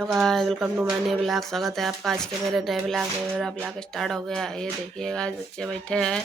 Hello guys, welcome to my new blog. स्वागत है आपका आज के मेरे नए ब्लॉग में। मेरा ब्लॉग स्टार्ट हो गया है। ये देखिए गाइस, बच्चे बैठे हैं।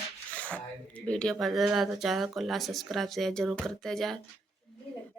वीडियो पसंद आता तो चैनल को लाइक सब्सक्राइब शेयर जरूर करते जाए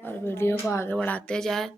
और वीडियो को आगे बढ़ाते जाए।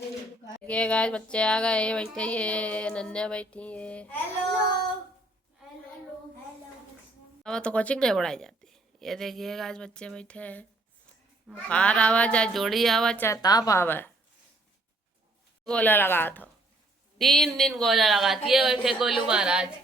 देखिए गाइस, बच्चे आ गए, ये बैठे, ये नन्हे बैठी है। अब तो कोचिंग नहीं पढ़ाई जाती। ये देखिए गाइस, बच्चे बैठे हैं। बुखार आवा चाहे जोड़ी आवा चाहे ताप आवा, गोला लगा था। 3 दिन गोला लगाती है बैठे गोलू महाराज।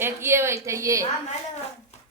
एक ये बैठे, ये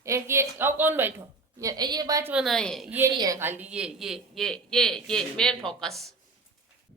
एक ये, और कौन बैठो, ये बैच बनाए हैं, ये ही है खाली, ये मेन फोकस।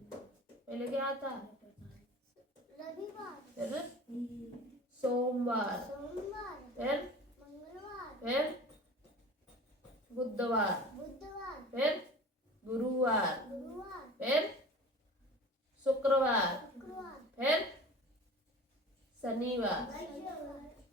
पहले क्या आता है? फिर सोमवार, फिर बुधवार, फिर गुरुवार, फिर शुक्रवार, फिर शनिवार।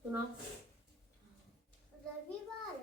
सुनो, रविवार,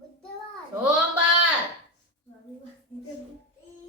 बुधवार, सोमवार,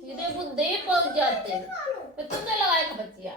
सीधे बुद्धे पहुंच जाते हैं। तो तुमने लगाया था बच्चिया।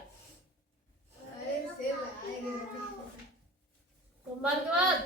सोमवार के बाद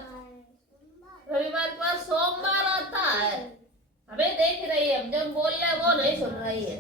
रविवार के बाद सोमवार आता है। हमें देख रही है, जब बोल रहे वो नहीं सुन रही है।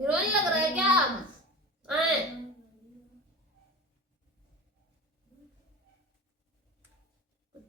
हीरोइन लग रहा है क्या हम?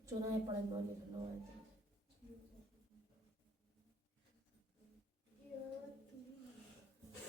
चुनाव पढ़े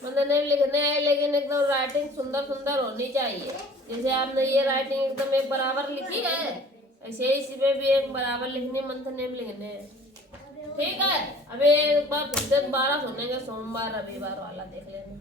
मतलब नहीं लिखने है, लेकिन एकदम राइटिंग सुंदर सुंदर होनी चाहिए। जैसे आपने ये राइटिंग एकदम एक बराबर लिखी है, ऐसे ही इसमें भी एक बराबर लिखनी, मंथ नेम लिखने हैं। ठीक है, अभी एक बार फिर से दोबारा सुनेंगे, सोमवार रविवार वाला देख लेना।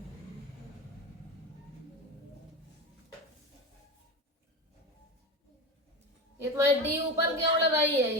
ये तुम्हारी डी ऊपर क्यों उड़ रही है?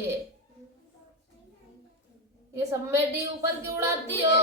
ये सब में डी ऊपर क्यों उड़ाती हो?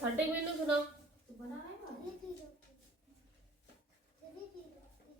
30 मिनट सुनाओ।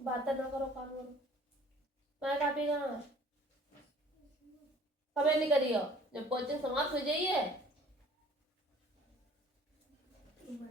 बातें ना करो, काम करो। मैं कापी कहाँ है? कमें नहीं करियो, जब कोचिंग समाप्त हो जाइए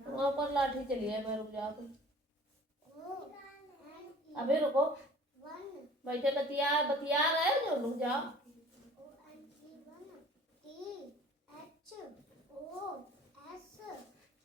वहां पर लाठी चली है। मैं रुक जाओ, अभी रुको, बैठे बतिया बतिया रहे जो, रुक जाओ।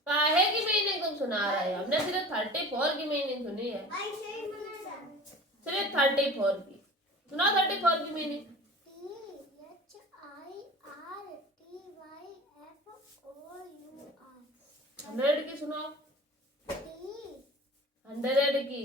काहे की मीनिंग तुम सुना रहे हो? हमने सिर्फ 34 की मीनिंग सुनी है, सिर्फ 34 की। सुना 34 की मीनिंग। 100 की सुनाओ। 100 की।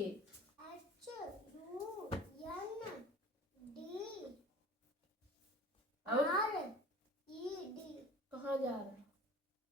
कहाँ जा रहे हो?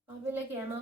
कहाँ पे लेके आना?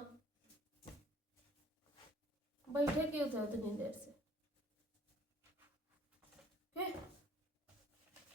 बैठे क्यों थे उतनी देर से?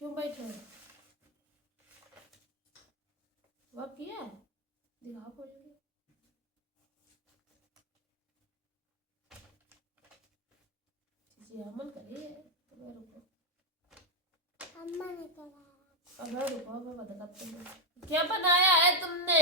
क्यों बैठे हो? वर्क किया है? दिखाओ खोल के। अमन करिए, तो रुको। अम्मा ने करा। अब रुको, मैं बताती हूँ क्या बनाया है तुमने।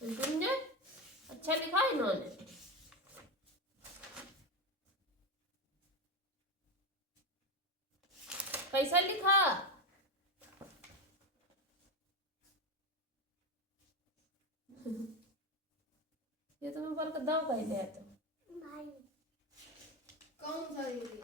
समझे? अच्छा लिखा इन्होंने। कैसा लिखा? ये तुम्हें पर दाव कहीं ले तो भाई कौन सा दीदी?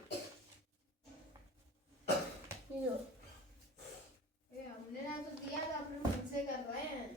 ये हमने ना तो दिया था, अपने मन से कर रहे हैं।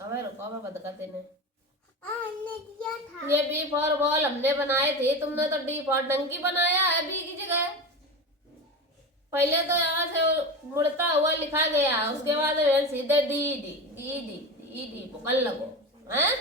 अब रुको, मैं बताते ने हमने दिया था। ये बी फॉर बॉल हमने बनाए थे, तुमने तो डी फॉर डंकी बनाया है बी की जगह। पहले तो यहाँ से मुड़ता हुआ लिखा गया, उसके बाद सीधे D D D D D D पकड़ लगो हैं।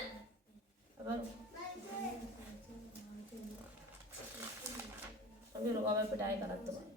अभी रुको, मैं पिटाई करा तुम्हारी।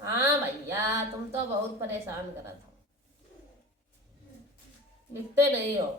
हाँ भैया, तुम तो बहुत परेशान करा था, लिखते नहीं हो।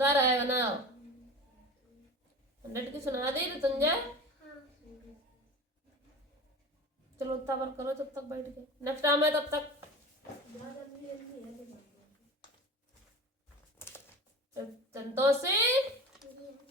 सुंदर है, बनाओ। 100 की सुना दी ऋतुंजय। चलो उतना वर्क करो तब तक बैठ के, नेक्स्ट टाइम है तब तक। संतोषी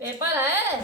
पेपर है,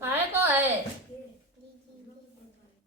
काहे को है?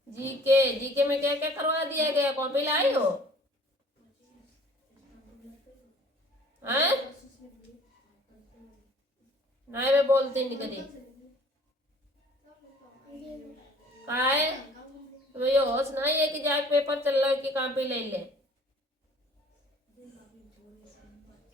जीके, जीके में क्या क्या करवा दिया गया? कॉपी लाई हो? हैं? नहीं मैं बोलती नहीं करी। काहे तो ये होश नहीं है कि जाके पेपर चल रहा है कि कॉपी ले ले?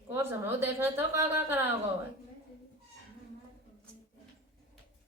कोर्स हम देखा तो का कराओगे भाई?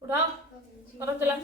उठाओ करो चला।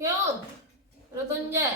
क्यों ऋतुंजय?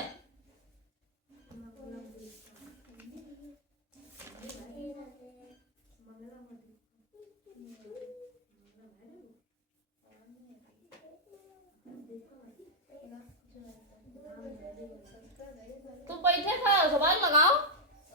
तुम बैठे खा सवाल लगाओ,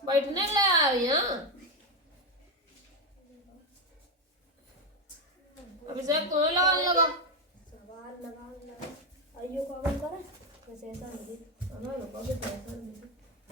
बैठने ले आओ यहाँ। अभिषेक तुम्हें लगा सवाल लगा आइयो कॉल करे कैसे ऐसा नहीं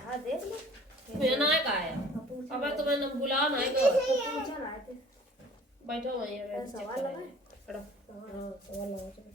हाँ देख ले मैं ना का है। अब तुम्हें बुला ना है पूछा लाए थे बैठो वहीं पे सवाल लगा खड़ा सवाल लगाओ चलो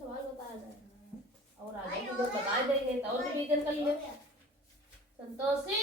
सवाल बताया जाए और आगे भी जब बता देंगे तो और रिवीजन कर ले। संतोषी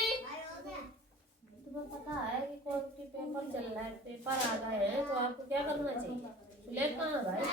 तुम्हें पता है कि कौन सी पेपर चल रहा है, पेपर आ गए हैं तो आपको क्या करना चाहिए? सुलेख कहाँ भाई?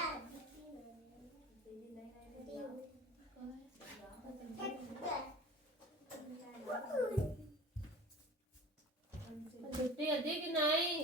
छुट्टी अधी कि नहीं?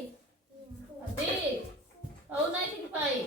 अधी और नहीं सीख पाई?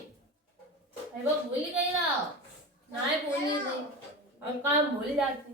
अरे वो भूल गई रहो नहीं भूली नहीं और काम भूल जाती।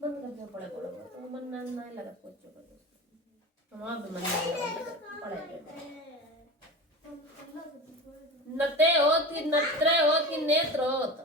मन करने पड़े पड़े तो मन नहीं लगा सोचो हमारा भी मन नहीं लगा पढ़ाई नते होती नत्रे होती नेत्र होत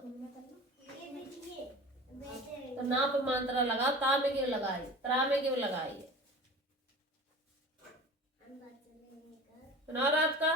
तो ना पे मंत्र लगा ता में क्यों लगाई त्रा में क्यों लगाई? सुना रात का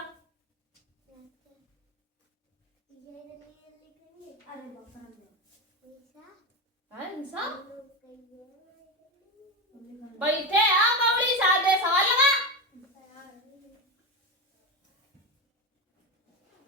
बैठे आ कौड़ी सादे सवाल लगा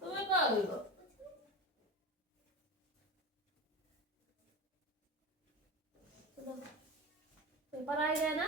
तुम्हें क्या हुई वो? पेपर आ गया ना?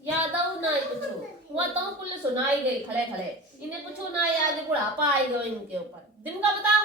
यादव नहीं कुछ हुआ तो पुलिस सुनाई गई खड़े खड़े इन्हें कुछ ना याद बुढ़ापा आई गयो इनके ऊपर। दिन का बताओ?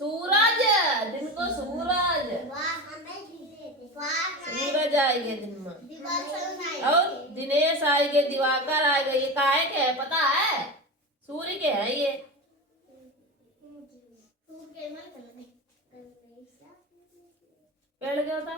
सूरज दिन को सूरज सूरज आएंगे दिन में और दिनेश आएंगे दिवाकर आएगा। ये काहे के है पता है? सूर्य के है ये। पेड़ क्या होता?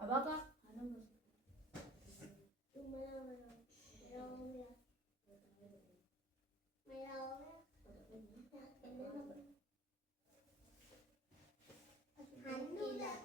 हवा का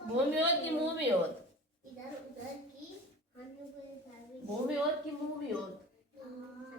भूमि होत की मूवी होत? भूमि होत की मूवी होत?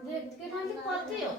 देख के ना लिख पाती हो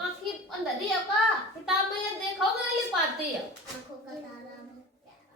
आँखी अंधेरी है का? किताब में ये देखो ना लिख पाती है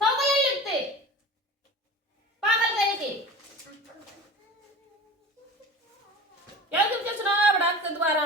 तो क्या लिखते पागल कहेगी क्या? तुम क्या सुनाओ बढ़ाते दोबारा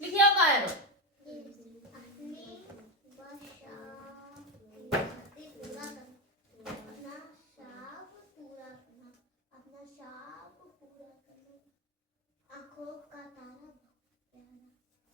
लिखियो का है ना?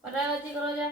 पढ़ाई करो जा।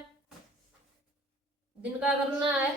दिन का करना है,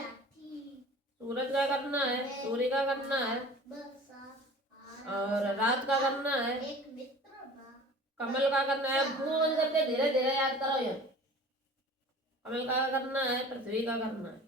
सूरज का करना है, सूर्य का करना है और रात का करना है, कमल का करना है। फोन करके धीरे धीरे याद करो ये। कमल का करना है, पृथ्वी का करना है,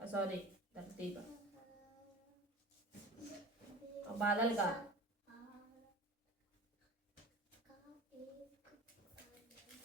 सॉरी धरती का और बादल का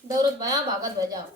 दौड़त भया भागत भजा।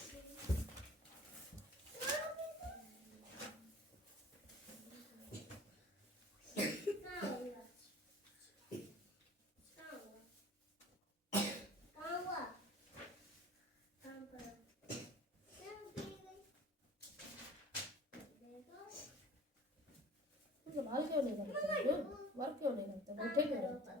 सवाल क्यों नहीं करते? वर्क क्यों नहीं करते? बैठे क्यों रहते?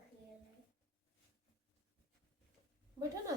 बैठा ना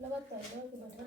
लगाता है कि बैठा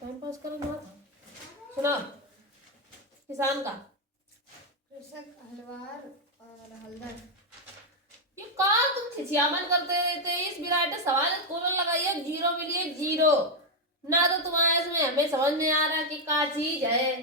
टाइम पास करना था। सुना किसान का कृषक हलवार और हलदर। ये कहा तुम खिसियामन करते रहते। इस विराट सवाल कौन लगाइए? जीरो मिलिए जीरो। ना तो तुम्हारे इसमें हमें समझ में आ रहा कि क्या चीज है,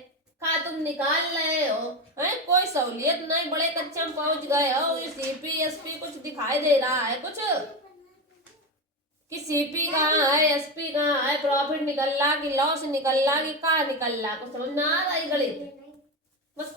का तुम निकाल रहे हो है। कोई सहूलियत नहीं, बड़े कच्चे में पहुंच गए हो। ये सीपी एसपी कुछ दिखाई दे रहा है कुछ कि सीपी कहाँ है, एसपी कहाँ है, प्रॉफिट निकल रहा कि लॉस निकल रहा कि का निकल रहा, कुछ समझ में आ रहा है गणित। बस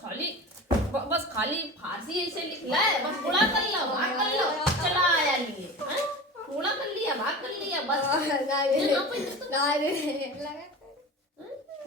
खाली फारसी ऐसे लिख रहा है। बस गुणा कर लो भाग कर लो चला आया लिए हैं? गुणा कर लिया भाग कर लिया बस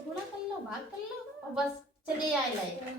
गुणा कर लो भाग कर लो और बस चले आए लाए।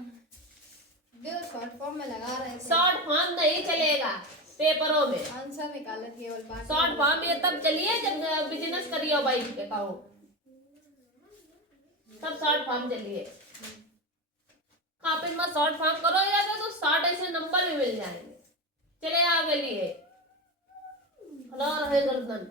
जो शॉर्ट फॉर्म में लगा रहे थे। शॉर्ट फॉर्म नहीं चलेगा पेपरों में। आंसर निकाले केवल बाकी। शॉर्ट फॉर्म ये तब चलिए जब बिजनेस करियो भाई के कहो, तब शॉर्ट फॉर्म चलिए। आप इनमें शॉर्ट फॉर्म करो या तो 60 ऐसे नंबर भी मिल जाएंगे। चले आगे लिए हलो रहे गर्दन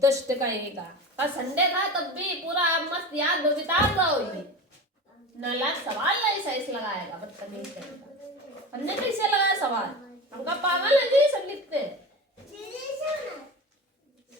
10 टका का। कल संडे था तब भी पूरा मस्त याद में बिता रहो। ये नालायक सवाल नहीं सही लगाएगा बदतमीज करेगा। हमने कैसे लगाया सवाल? हमका पागल है जी सब लिखते हैं।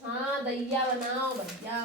हाँ दैया बनाओ भैया।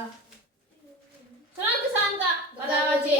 सुना किसान का बतावा जी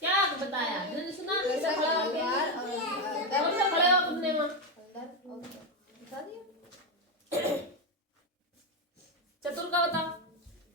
क्या बताया? मैंने सुना कैसे खड़ा हो गया कौन सा खड़े हो तुमने वहाँ? बता दिया। चतुर का बताओ।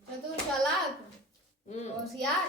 चतुर चालाक होशियार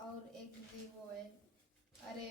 और एक जी वो है। अरे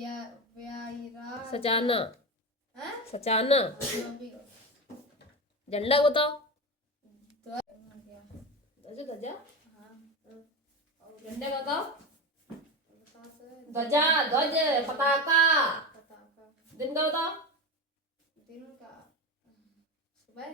या व्यायरा सचाना हैं? सचाना जो भी हो। झंडा बताओ। तो ध्वज ध्वजा हाँ झंडे बताओ। बता से ध्वजा ध्वज पताका। पताका। दिन का बताओ। दिन का सुबह।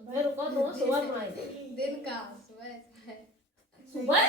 भाई रुको तो सुबह में आएगी। दिन का सुबह सुबह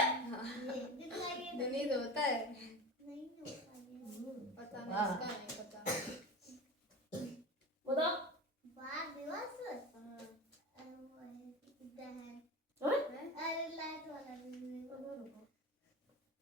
दिन ही तो होता है। पता नहीं इसका नहीं पता। बताओ।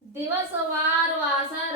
दिवस वार वासर।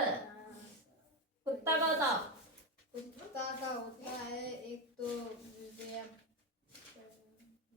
कुत्ता का बताओ। कुत्ता का होता है एक तो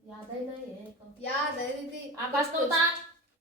याद ही नहीं है। याद है दीदी। आकाश का बता।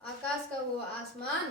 आकाश का वो आसमान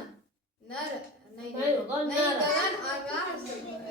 नर नहीं नहीं होगा, नहीं नर। गगन आकाश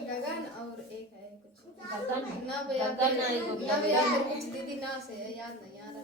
गगन और एक है कुछ गगन ना भैया गगन नहीं ना होगा। भैया कुछ दीदी ना से है याद नहीं आ रहा।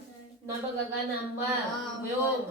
नभ गगन अंबर हाँ व्योम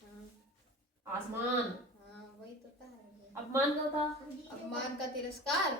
हाँ आसमान। हाँ वही तो था। अपमान का था। अपमान का तिरस्कार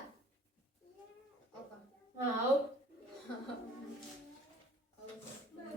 हाँ और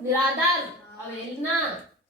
निरादर अवहेलना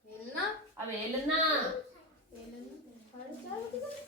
हिलना अवहेलना हिलना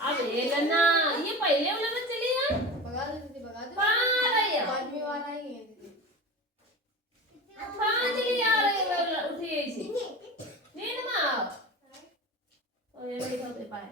अवहेलना। ये पहले वाला में चली है। भगा दे दीदी भगा दे। कहाँ आ रही है? आदमी वाला ही है दीदी। कहाँ चली आ रही है? उठी ऐसी नींद में आओ। और ये नहीं होते पाए।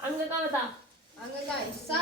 अंग का बता। अंग का हिस्सा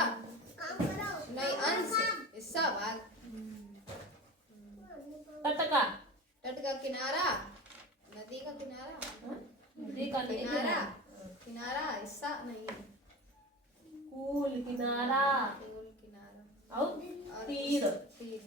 नहीं अंश हिस्सा भाग। तट का तट का किनारा नदी का किनारा नदी का नहीं किनारा किनारा हिस्सा नहीं कूल किनारा केवल किनारा और तीर। तीर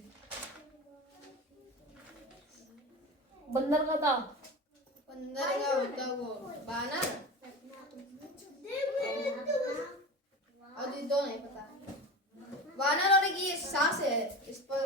बंदर का था। बंदर का होता वो बानर और ये दो नहीं पता। वानर और एक ये सांस है इस पर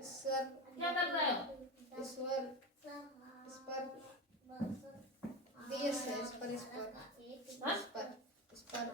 ईश्वर क्या कर रहे हो? ईश्वर इस पर देश है इस पर हाँ? इस पर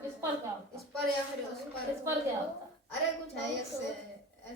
इस पर पर क्या होता इस पर या फिर उस है? पर। इस पर क्या होता है? अरे कुछ है एक से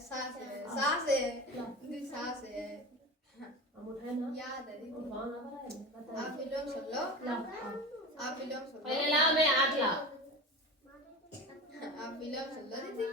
सांस है, सांस है, सांस है। हम उठाए ना, याद है दीदी। उठाओ ना, बताइए। आप ही लोग सुन लो, लाओ, आप ही लोग सुन पहले लो, लाओ, मैं हाथ लाओ। आप ही लोग सुन लो दीदी।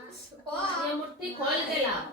वाह, ये मुट्ठी खोल के लाओ।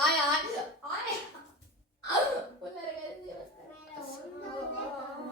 आय आय आय उलर गए जी बस।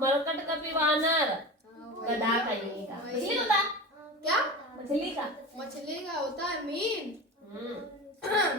मरकट कपी वानर, गधा कहीं का। मछली होता है? क्या? मछली का। मछली का होता है मीन।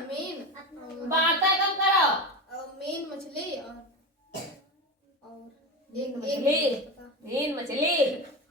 मीन वार्ता कब करो? मीन मछली और एक मछली, पता। मीन मछली,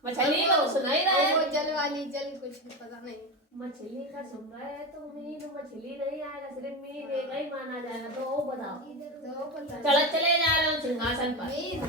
मछली का तो सुना ही रहा और वो है। जल वाली, जल कुछ पता नहीं। मछली का सुन रहा है तो मीन मछली नहीं आएगा, सिर्फ मीन एक ही माना जाएगा। तो वो बताओ। तो पता चलो चले जा रहे हूँ सिंहासन पर। मीन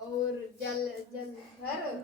और जल, जल भर और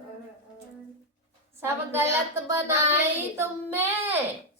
सब गलत बनाई तुमने।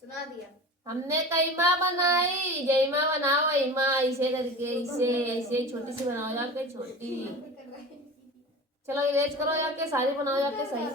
सुना दिया। हमने कई माँ बनाई, जय माँ बनाओ, वही माँ ऐसे करके, ऐसे ऐसे छोटी सी बनाओ जाके, छोटी। चलो इरेज करो जाके, सारी बनाओ जाके सही।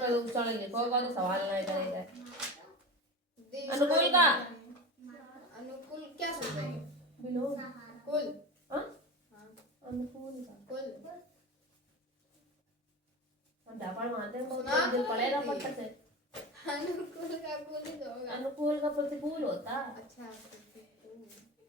पे उछल लिखो तो सवाल नहीं करेगा। अनुकूल का अनुकूल क्या सुन रहे हैं? बिलो कुल हाँ हाँ अनुकूल का कुल हम झापड़ मारते हैं, बहुत सुना दिल तो पड़ेगा नहीं। पट्टा से। अनुकूल का कुल ही तो होगा। अनुकूल का प्रतिकूल होता, अच्छा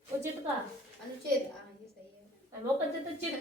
उचित का अनुच्छेद, हाँ ये सही है। हम वो कर देते चित,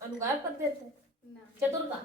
अनुगार कर देते। ना चतुर का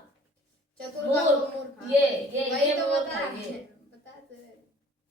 चतुर का मूर्ख, मूर्ख, हाँ। ये वही तो मूर्ख बता है, रहे ये हैं, बता तो रहे हैं।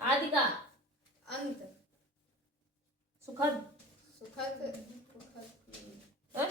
आदि का अंत सुखद सुखद सुखद है,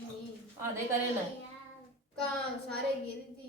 नहीं आधे करे ना का सारे गिरी थी।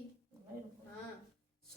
हाँ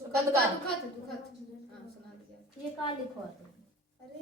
सुखद का दुखद दुखद, हाँ सुना दिया। ये का लिखो है? अरे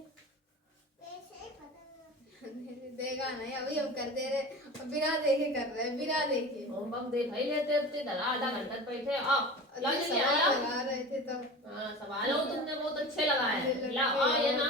देगा नहीं, अभी हम कर दे रहे, बिना देखे कर रहे हैं, बिना देखे। होमवर्क देखा ही लेते थे, आधा घंटा बैठे। आओ लाओ अभी जल्दी सवाल आओ। लगा रहे थे तब हाँ सवाल हो, तुमने बहुत अच्छे लगाए हैं। लाओ आओ ये ना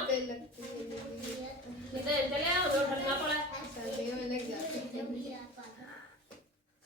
सीधे चले आओ, जो ठंडा पड़ा है सर्दियों में लग जाते हैं।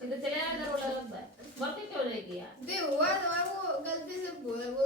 सीधे चले आओ, इधर उड़ा लगता है। वर्क क्यों नहीं किया? दे हुआ तो वो गलती से वो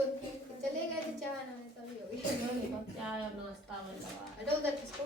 चले गए थे चाय बनाने, तभी हो गया। चाय और नाश्ता में लगा। हटो उधर किसको,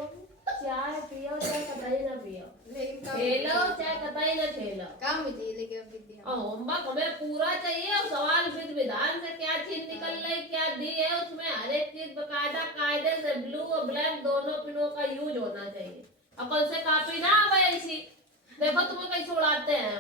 चाय पियो चाहे कतई ना पियो, लेकिन काम खेलो चाहे कतई ना खेलो। काम भी चाहिए, लेकिन अब विद्या और होमवर्क हमें पूरा चाहिए। और सवाल विध विधान से क्या चीज निकल रही, क्या दी है उसमें, हर एक चीज बकायदा कायदे से ब्लू और ब्लैक दोनों पिनों का यूज होना चाहिए। अपन से कॉपी ना आवे ऐसी। देखो तुम्हें कैसे उड़ाते हैं।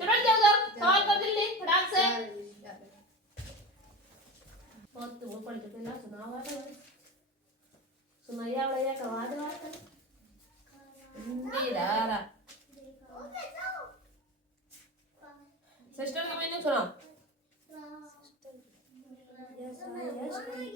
चलो जाओ सवाल कर दिल्ली फटाक से। बहुत वो पढ़ चुके ना, सुना हुआ था सुनाइया बढ़िया करवा दे बात। नीरा सिस्टर का मैंने सुना।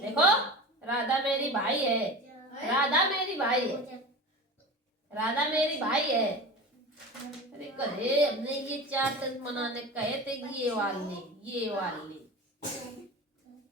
देखो राधा मेरी भाई है, राधा मेरी भाई है, राधा मेरी भाई है। अरे कहे हमने ये चार तक मनाने कहे थे कि ये वाली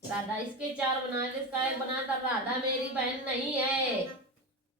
राधा इसके चार बनाए थे, इसका एक बना था। राधा मेरी बहन नहीं है,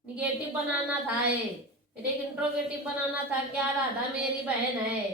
निगेटिव बनाना था ये, फिर एक इंट्रोगेटिव बनाना था। क्या राधा मेरी बहन है?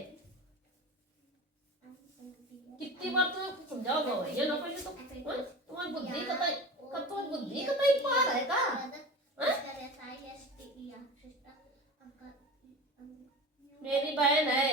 कितनी बार तो समझाओगे ये ना पहले तो तुम्हारी बुद्धि कतई पार है का? मेरी बहन है,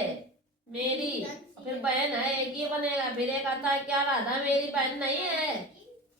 मेरी फिर बहन है एक ही बनेगा। फिर एक आता है क्या राधा मेरी बहन नहीं है?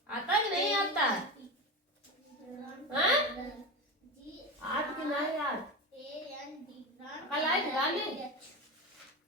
आता कि नहीं आता? हाँ आज की नहीं आज कल आए गाने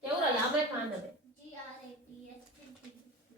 क्यों रला में खाने में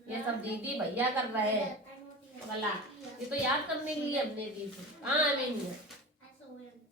ये सब दीदी भैया कर रहे हैं वाला। ये तो याद करने के लिए हमने दी थी। हाँ हमें नहीं है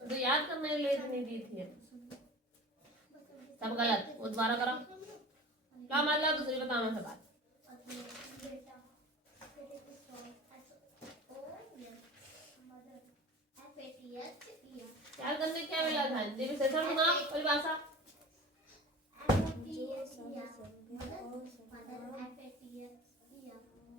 तो याद करने के लिए इतनी दी थी। सब गलत, वो दोबारा करो। क्या मतलब दूसरी बताओ मैं बात। याद करने क्या मिला था? हिंदी में सेशन सुना परिभाषा।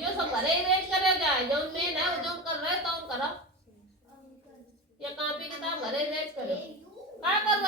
ये सब करे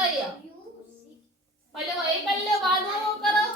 रही हो? पहले वही कर लो, बाद में वो करो।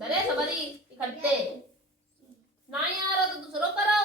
डरे सबरी इकट्ठे नहीं आ रहा तो दूसरों करो।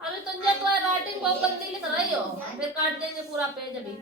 अभी तुम जब तो राइटिंग बहुत गंदी लिख रही हो, फिर काट देंगे पूरा पेज अभी,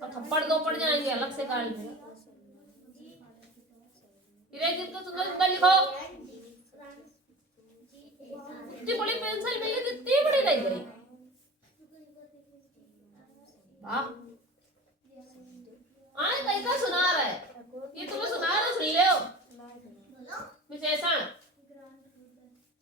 और थप्पड़ दो पड़ जाएंगे अलग से काट देंगे। जितना सुंदर लिखो। इतनी बड़ी पेंसिल मिली तो इतनी बड़ी रह गई। वाह, कैसा सुना रहा है ये? तुम्हें सुना रहा, सुन ले विशेषण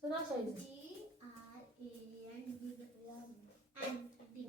सुना सही से।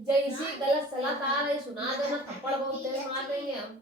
जैसी गलत सलाह आ रही सुना देना, थप्पड़ बहुत तेज मार देंगे हम।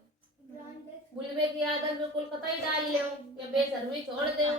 बुलबे की आदत में कुल कतई डाल ले या बेशर्मी छोड़ दे।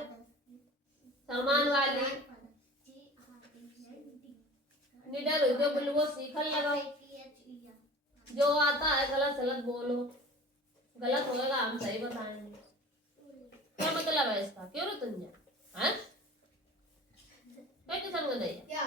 सामान वाली निडर हुई तो बुलबो सीखल लगाओ। जो आता है गलत सलत बोलो, गलत होगा हम सही बताएंगे। क्या मतलब है इसका? क्यों रो तुम हैं? क्या किसान को नहीं क्या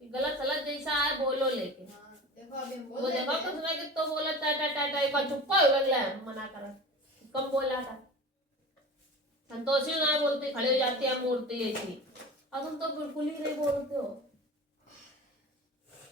गलत सलत जैसा है बोलो, लेकिन देखो अभी हम वो बोल देखो रहे तो हैं। सुना कि तो बोला टाटा टाटा एक चुप्पा हो गया मना कर, कम बोला था। संतोषी ना बोलती, खड़े हो जाती है मूर्ति ऐसी, और तुम तो बिल्कुल ही नहीं बोलते हो।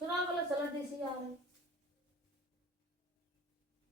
सुना गलत सलत जैसी आ रही,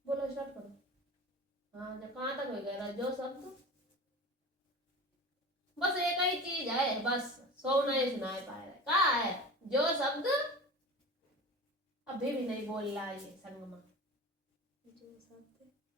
बोलो स्टार्ट करो। हाँ, जब कहाँ तक हो गया? जो शब्द बस एक ही चीज है, बस 100 नहीं सुनाए पा रहे। कहा है जो शब्द अभी भी नहीं बोल रहा है ये संगमा।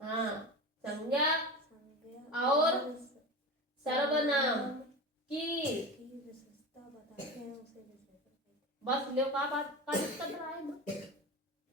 हाँ, संज्ञा और सर्वनाम की बस लो। का बात का दिक्कत रहा है?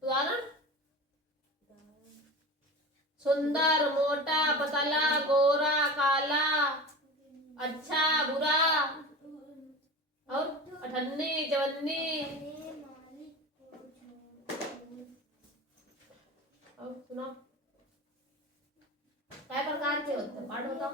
उदाहरण सुंदर, मोटा, पतला, गोरा, काला, अच्छा, बुरा, और अठन्नी, चवन्नी। और सुनो क्या प्रकार के होते हैं? पाठ बताओ।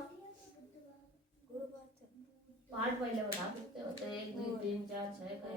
पाठ पहले बता सकते होते हैं? 1 2 3 4 6 का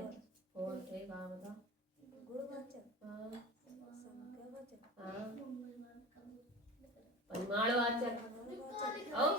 और ठीक है बता। हाँ हाँ, परिमाणवाचक और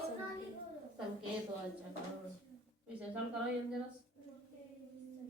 संकेतवाचक। विशेषण करो ये जरा,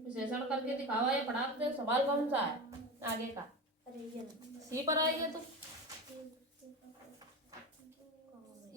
विशेषण करके दिखावा। ये पढ़ा दे। सवाल कौन सा है आगे का? सी पर आएगा तो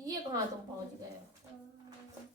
ये कहाँ तुम पहुंच गए हो?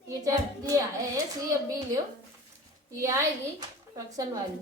ये चाहे ये है सी अब बी लो, ये आएगी फ्रैक्शन वाली।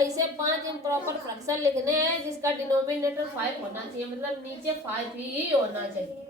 ऐसे 5 इम्प्रॉपर फ्रैक्शन लिखने हैं जिसका डिनोमिनेटर 5 होना चाहिए, मतलब नीचे 5 ही होना चाहिए।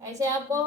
ऐसे आपको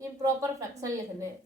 इम्प्रॉपर फ्रैक्शन लिखने हैं।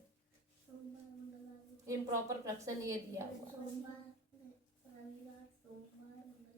इम्प्रॉपर फ्रैक्शन ये दिया हुआ,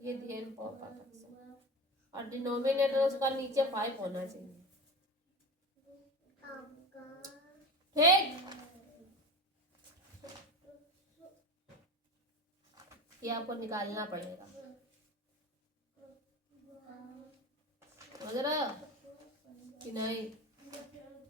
ये दिया इम्प्रॉपर फ्रैक्शन, और डिनोमिनेटर उसका नीचे 5 होना चाहिए। ठीक, ये आपको निकालना पड़ेगा। समझ रहे हो कि नहीं?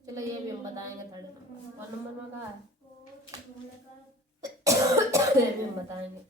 चलो ये भी हम बताएंगे। 3rd नंबर 1 नंबर में कहा है ये भी हम बताएंगे।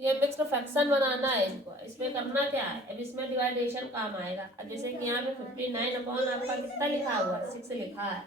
ये मिक्स फ्रैक्शन बनाना है इनको। इसमें करना क्या है? अब इसमें डिवाइडेशन काम आएगा। अब जैसे कि यहाँ पे 59 अपॉन आपका कितना लिखा हुआ है? 6 लिखा है।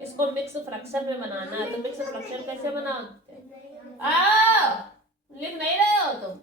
इसको मिक्स फ्रैक्शन में बनाना है। तो मिक्स फ्रैक्शन कैसे बनाते हैं? लिख नहीं रहे हो तुम?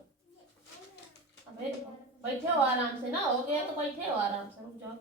अबे बैठे हो आराम से ना, हो गया तो बैठे हो आराम से, रुक जाओ।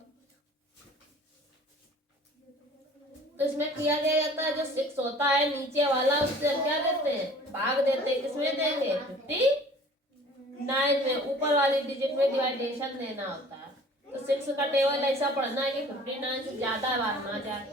तो इसमें किया गया जाता है जो 6 होता है नीचे वाला, उससे क्या देते हैं? भाग देते हैं। किसमें देंगे? 59 में। ऊपर वाली डिजिट में डिवाइडेशन देना होता है। तो 6 का टेबल ऐसा पढ़ना है कि 59 से ज्यादा बार ना जाए।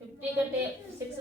6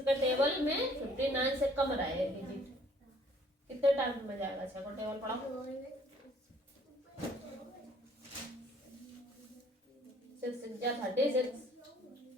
का टेबल में 59 से कम रहे डिजिट। कितने टाइम में जाएगा? 6 का टेबल पढ़ाओ। 6 जा 36,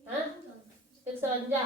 हाँ 6 7 जा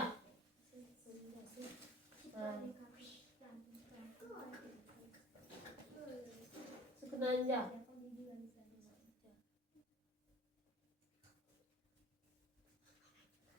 6 9 जा 6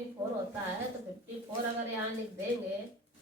54 होता है, तो 54 अगर यहाँ लिख देंगे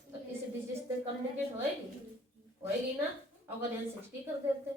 तो इस डिजिट से कम्युनिकेट होएगी ना। अगर यहाँ 60 कर देते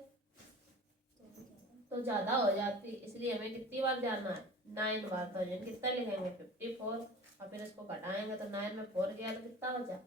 तो ज्यादा हो जाती, इसलिए हमें कितनी बार जाना है, 9 बार। तो यहाँ कितना लिखेंगे 54, और फिर इसको घटाएंगे तो 9 में 4 गया तो कितना बचा,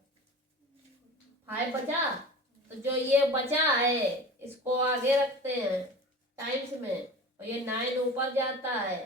5 बचा। तो जो ये बचा है इसको आगे रखते हैं टाइम्स में, और ये 9 ऊपर जाता है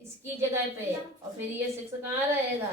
इसकी जगह पे, और फिर ये 6 कहाँ रहेगा,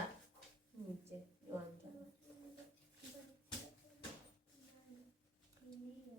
नीचे। जो आंसर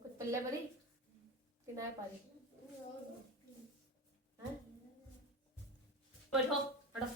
कुछ पल्ले भरी कि ना पारी, हैं? बैठो हटो,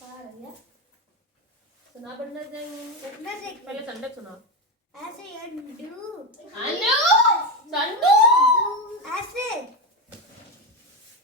कहाँ रह गया? सुना पढ़ना जाएंगे पहले संडे सुनाओ। ऐसे ये डू हेलो संडू। ऐसे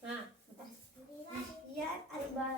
हाँ यार अरे बार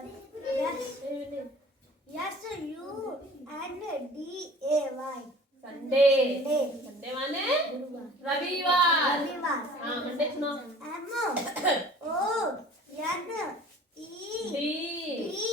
S U N D A Y Sunday, Sunday माने रविवार। रविवार हाँ मंडे सुनाओ। M O N E D D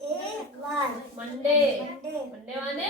A Y Monday, Monday Monday माने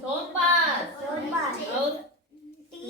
सोमवार। सोमवार और टी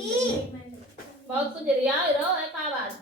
बहुत कुछ रिया रहो एक आवाज।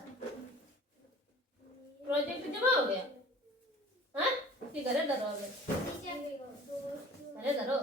प्रोजेक्ट जमा हो गया, हाँ कि घरे धरोगे, घरे धरो,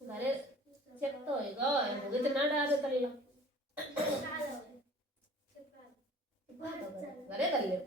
घरे चेक तो होएगा, मुझे तो ना डाले कर लो, घरे कर ले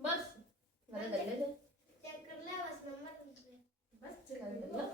बस, घरे कर ले बस, घरे कर लो।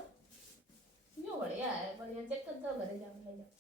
यो बढ़िया है, बढ़िया चेक कर दो, घरे जाओ ले जाओ।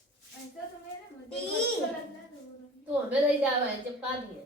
तो हमें नहीं जावा है चिपका दिए,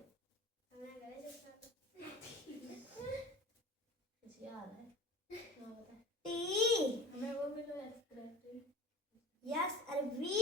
यार है टी हमें वो भी तो है। यस अरे वी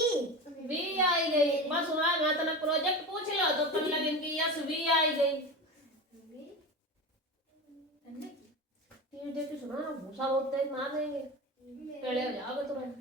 वी आई गई, बस वहाँ ना तना प्रोजेक्ट पूछ लो तो कर लगे इनकी यस वी आई गई। ये देख के सुना भूसा बोलते हैं मार देंगे, टेढ़े हो जाओगे तुरंत।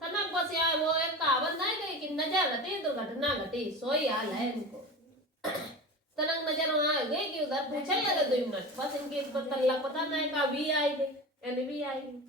तनक बस यार वो एक कहावत नहीं गई कि नजर घटी दुर्घटना घटी, सोई हाल है इनको। तनक नजर वहाँ आ गई कि उधर पूछने लगे 2 मिनट, बस इनकी तल्ला पता नहीं का वी आई गई, एन वी आई गई।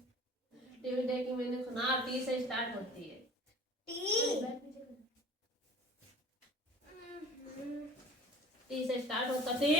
टीवी देखी मैंने सुना टी से स्टार्ट होती है, टी से स्टार्ट होता टी,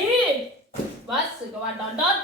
बस के बाद डॉट डॉट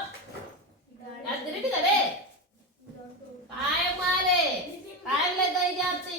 याद करे करे काय मारे काय ले दई जाती,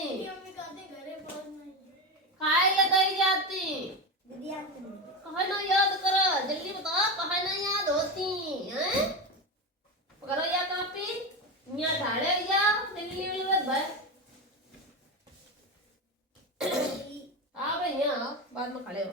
काय ले दई जाती, कहे ना याद करो, जल्दी बताओ कहे ना याद होती हैं, करो या कॉपी यहाँ ढाले या दिल्ली में भाई आ भाई यहाँ बाद में खड़े हो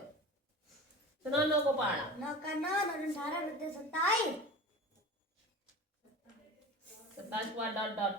सुना नो को पढ़ा 9 का 9 और 18 बटे 27 27 पर डॉट डॉट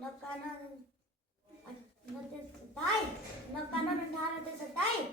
9 का 9 बटे 27 9 का 9 18 बटे 27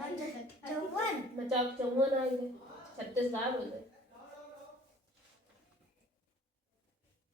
54 नचाक 54 आई गए, 36 गायब हो गए।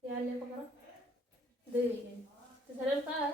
यार ले पकड़ो दे गए तो सरम का है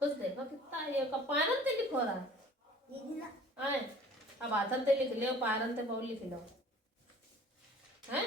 कुछ देखो कितना ये कपारन ते लिखो रहा ये भी ना आए, अब आथन ते लिख लो, पारन ते बहु लिख लो, हैं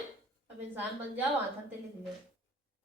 अब इंसान बन जाओ, आथन ते लिख लो,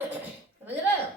समझ रहे हो।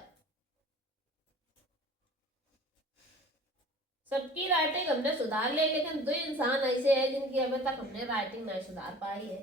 सबकी राइटिंग हमने सुधार ली, लेकिन 2 इंसान ऐसे हैं जिनकी अभी तक हमने राइटिंग नहीं सुधार पाई है।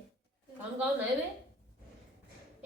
कौन है वे?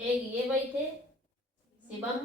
एक ये भाई थे शिवम,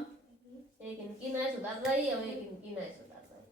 एक इनकी नहीं सुधर रही और एक इनकी नहीं सुधर रही,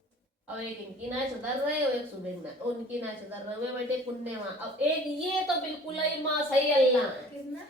और एक इनकी नहीं सुधर रही और एक सुबह ना उनकी नहीं सुधर रही, वे बैठे पुण्य माँ। अब एक ये तो बिल्कुल ही माँ सही अल्लाह है,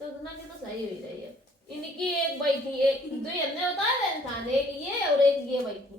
तो उतना की तो सही हुई रही है। इनकी एक बैठी, एक 2 हमने बताया इंसान, एक ये और एक ये बैठी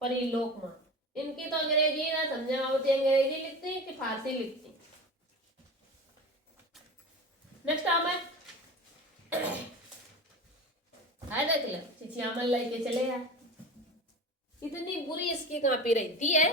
परिलोक माँ। इनकी तो अंग्रेजी ना समझे आवती, अंग्रेजी लिखती कि फारसी लिखती। नेक्स्ट आम है देख लो चिचियामन लेके चले आए। इतनी बुरी इसकी कॉपी रहती है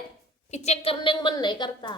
कि चेक करने का मन नहीं करता।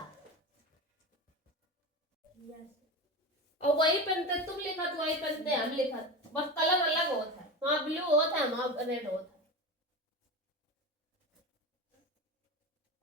और वही पेन ते तुम लिखत, वही पेन ते हम लिखत, बस कलर अलग होता है, वहाँ ब्लू होता है वहाँ रेड होता है।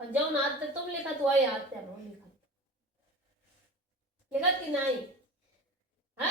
और जो नाते तुम लिखत वही आते नो लिखत लिखत की नहीं है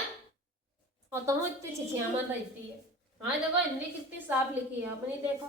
और तुम इतनी चिचियामन रहती है। हाँ देखो हिंदी कितनी साफ लिखी है अपनी देखो।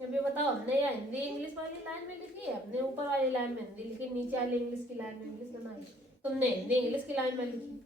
अभी बताओ हमने या हिंदी इंग्लिश वाली लाइन में लिखी है, हमने ऊपर वाली लाइन में हिंदी लिखी, नीचे वाली इंग्लिश की लाइन में इंग्लिश बनाई, तुमने हिंदी इंग्लिश की लाइन में लिखी।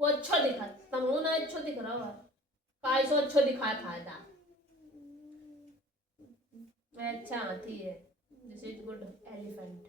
वो अच्छा दिखा तुम ना अच्छा दिख रहा है काय सो अच्छा दिखाए फायदा मैं अच्छा हाथी है दिस इज गुड एलिफेंट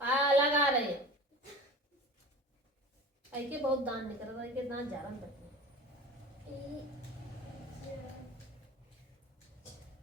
काय अलग आ रही है आई के बहुत दान निकल रहा है के दान जा रहा है।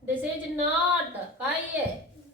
दिस इज नॉट काय है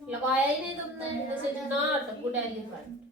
लगाया ही नहीं तुमने this is not good elephant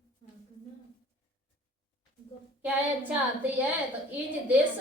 क्या है अच्छा आती है तो इज दिस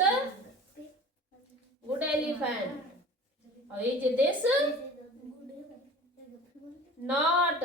गुड एलिफेंट और is this not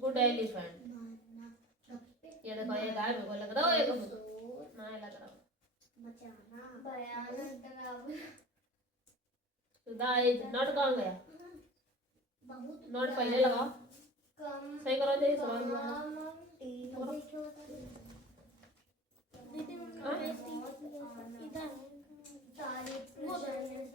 good elephant. ये देखो ये गाय मेरे को लग रहा है ना लग रहा सुधा इज नॉट कहाँ गया नॉट पहले लगाओ सही करो दे सवाल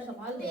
सवाल दे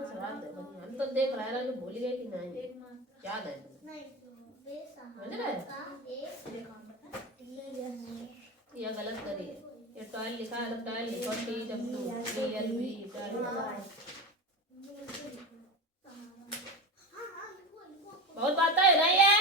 सवाल दे हम तो देख रहे हैं भूल गए कि नहीं याद है समझ रहे ये गलत करी है ये टॉयल लिखा है तो टॉयल लिखो TWELB बहुत बात है नहीं है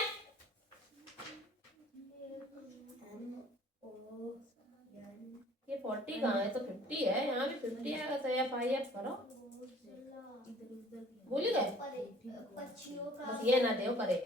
ये 40 कहाँ है तो 50 है यहाँ भी 50 है तो FIF करो भूल गए बस ये ना दे करे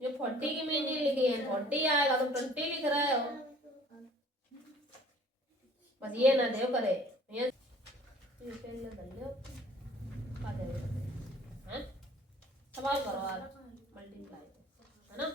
जो 40 की मीनिंग लिखी है 40 आएगा तो 20 लिख रहे हो बस ये ना दे करे ये पेन में डाल लो आ जाएगा हैं सवाल करो आज मल्टीप्लाई है ना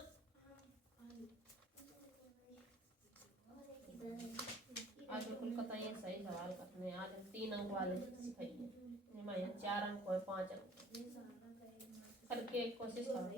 आज बिल्कुल पता ये सही सवाल करने आज हम 3 अंक वाले सिखाएंगे मैं 4 अंक और 5 अंक करके कोशिश करो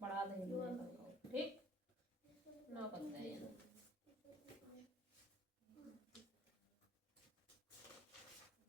बढ़ा देंगे ठीक ना करते हैं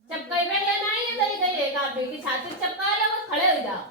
चपका पे लेना है इधर इधर एक आप की छाती चपका ले बस खड़े हो जाओ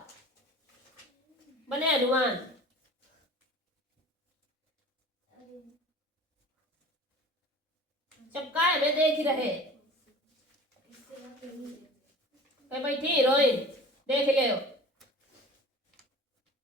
बने हनुमान चपका है मैं देख रहे कहीं बैठी हीरोइन देख ले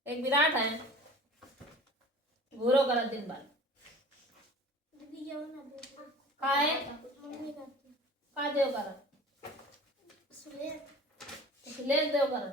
एक विराट है घूरो कर दिन भर का देव कर सुलेख देव कर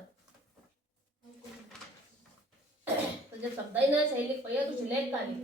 तो जब शब्द ही ना सही लिख पाइयो तो सुलेख का लिख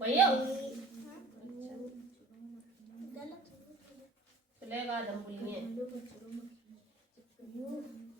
पाइयो सुलेख आज हम बोलिए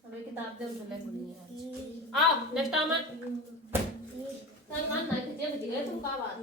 हमें किताब दे सुलेख बोलिए आओ नेक्स्ट टाइम कल ना किसी बच गए तुम का बात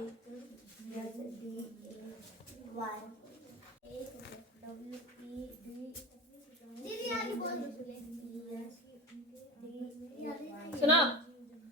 सुनो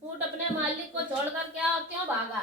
ऊंट अपने मालिक को छोड़कर क्या क्यों भागा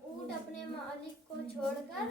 ऊंट अपने मालिक को छोड़कर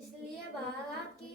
इसलिए भागा कि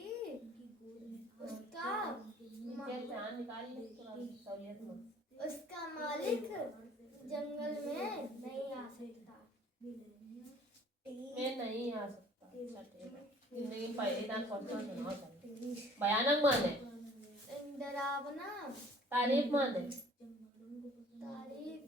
उसका उसका मालिक जंगल में नहीं आ सकता मैं नहीं आ सकता जिंदगी पहली दान सोचो सुनाओ भयानक माने डरावना तारीफ माने तारीफ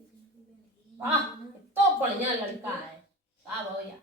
वाह तो बढ़िया लड़का है का भैया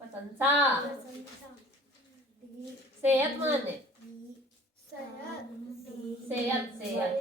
प्रशंसा सेहत माने सेहत सेहत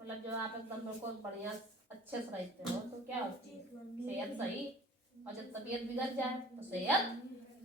मतलब जब आप एकदम बिल्कुल बढ़िया अच्छे से रहते हो तो क्या होती है सेहत सही और जब तबीयत बिगड़ जाए तो सेहत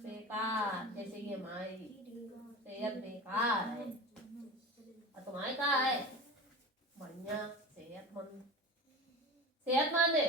बेकार जैसे कि हमारी सेहत बेकार है और तुम्हारी कहा है बढ़िया सेहतमंद। सेहत माने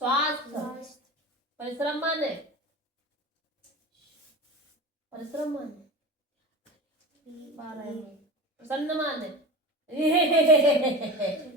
स्वास्थ्य, परिश्रम माने प्रसन्न माने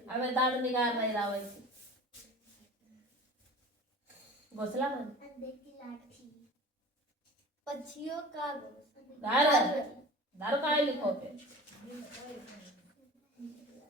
अबे दांत निकाल नहीं रहा वैसे। घोंसला माने पक्षियों का घर का लिखो पे।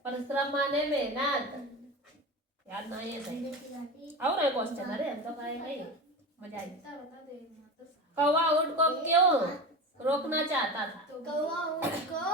परिश्रम माने मेहनत, याद नहीं है सही। और एक क्वेश्चन, अरे हम तो कहे नहीं मजा आई। कौवा ऊँट को क्यों रोकना चाहता था? कौवा ऊँट को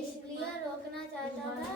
इसलिए रोकना चाहता था,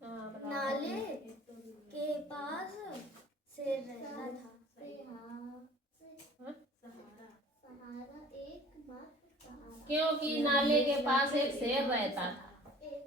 हाँ, बताओ। नाले के पास शेर रहता था। क्योंकि नाले के पास एक शेर रहता था।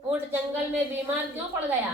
ऊँट जंगल में बीमार क्यों पड़ गया?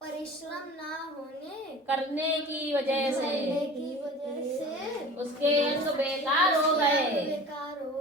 परिश्रम ना होने करने की वजह से की वजह से उसके अंग बेकार हो गए, बेकार हो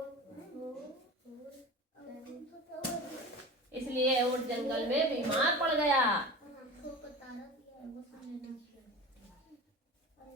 इसलिए ऊँट जंगल में बीमार पड़ गया।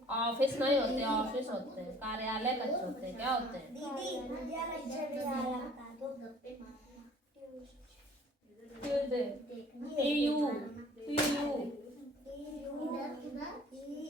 ऑफिस नहीं होते, ऑफिस होते हैं, कार्यालय कच्चे होते हैं। क्या होते हैं? दीदी मुझे लेक्चर नहीं आ रहा था तो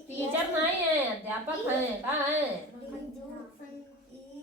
टीचर नहीं है, अध्यापक है। कहाँ है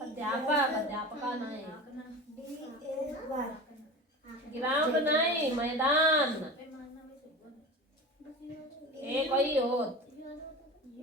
अध्यापक? अध्यापका नहीं। ग्राउंड नहीं, मैदान। एक वही हो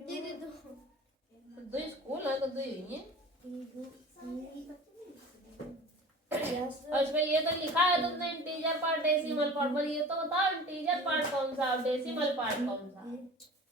दीदी दो स्कूल है तो दो ही है। और इसमें ये तो लिखा है तुमने इंटीजर पार्ट डेसिमल पार्ट, पर ये तो बताओ इंटीजर पार्ट कौन सा और डेसिमल पार्ट कौन सा?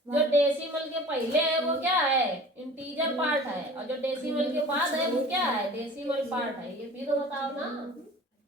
जो डेसिमल के पहले है वो क्या है? इंटीजर पार्ट है, और जो डेसिमल के बाद है वो क्या है? डेसिमल पार्ट है। ये भी तो बताओ ना।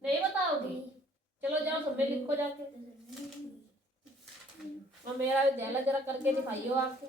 नहीं बताओगी? चलो जाओ सब में लिखो जाके। और मेरा विद्यालय जरा करके दिखाइयो आपके।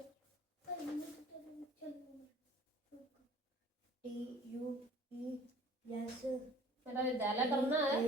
मेरा विद्यालय करना है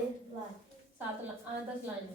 10 लाइन।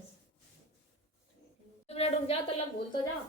मिनट रुक जाओ तो लग भूल तो जाओ।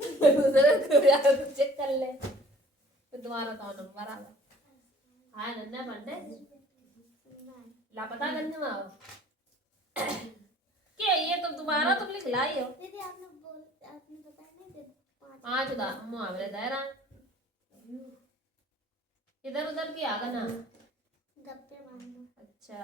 दूसरे को चेक कर ले तो दोबारा तो नंबर आ गया। हाय नन्ना पंडे लापता करने में आओ क्या? ये तो दोबारा तुम लिख लाई हो। दीदी आपने बताया नहीं थे 5 मुहावरे दायरा इधर उधर की आगा ना। गप्पे मारना। अच्छा,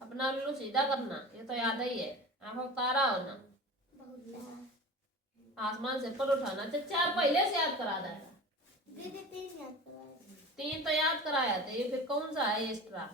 अपना उल्लू सीधा करना, ये तो याद ही है। आंखों तारा होना, आसमान से पर उठाना। 4 पहले से याद करा देगा। दीदी 3 याद करवाए। 3 तो याद कराया था, ये फिर कौन सा है एक्स्ट्रा?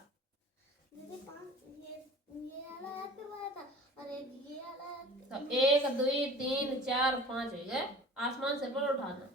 दीदी 5 ये वाला याद करवाया था और एक ये वाला तो 1 2 3 4 5 हो गए। आसमान से पर उठाना,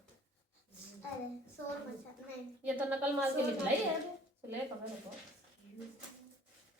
अरे शोर मचा नहीं। ये तो नकल मार के लिख लाई है। चले पकड़ देखो,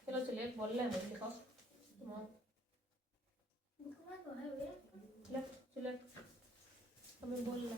चलो चले बोल ले मैं लिखो। ले चले हमें बोल ले।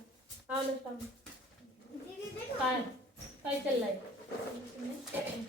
हाँ नेक्स्ट टाइम दीदी देखो काय चल रहा है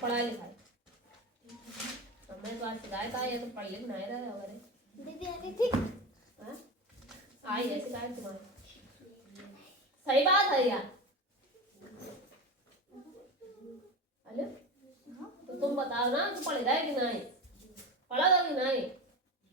पढ़ाई लिखाई। हमें तो आज शिकायत आई है तो पढ़ लिख नहीं रहे हमारे। दीदी अरे ठीक हाँ आई है शिकायत तुम्हारी। सही बात है यार। हेलो तो तुम बताओ ना तू पढ़ रहा है कि नहीं, पढ़ा था कि नहीं?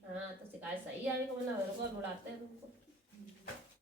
हाँ तो शिकायत सही है कि मतलब मेरे को बुलाते हैं तुमको।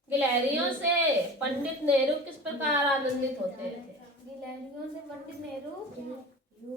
गिलहरियों से पंडित नेहरू किस प्रकार आनंदित होते थे? गिलहरियों से पंडित नेहरू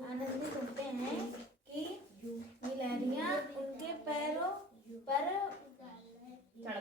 आनंदित होते हैं कि गिलहरियां उनके पैरों पर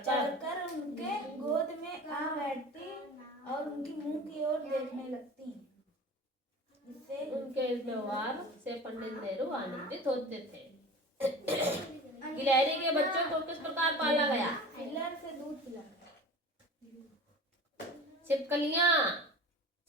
चढ़कर उनके गोद में आ बैठती और उनकी मुंह की ओर देखने लगती। इससे उनके इस व्यवहार से पंडित नेहरू आनंदित होते थे। गिलहरी के बच्चों को किस प्रकार पाला गया? पिलर से दूध पिलाया।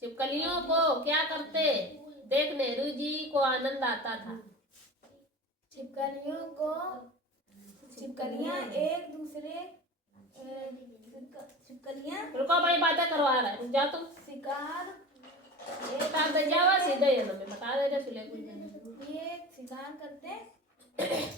छिपकलियों को क्या करते देख नेहरू जी को आनंद आता था? छिपकलियां रुको भाई बातें करवा रहा है, रुक जाओ तुम। शिकार बता दे जावा सीधे ये ना मैं बता दे रहा सुले कुछ शिकार करते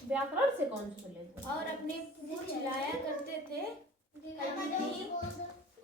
व्याकरण से कौन से लेते? और अपनी पूंछ हिलाया करते थे। कभी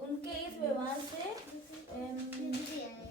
उनके इस व्यवहार से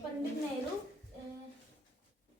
पंडित नेहरू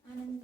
आनंद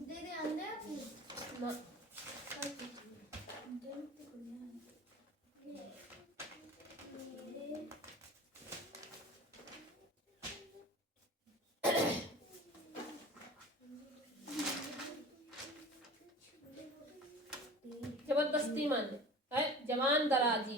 जबरदस्ती माने है, जवान दराजी,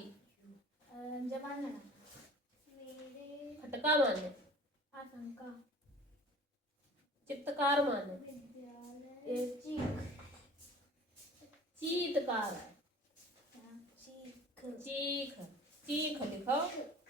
जमाना खटका माने, आशंका चित्तकार माने, चीख चीतकार है, चीख चीख चीख लिखो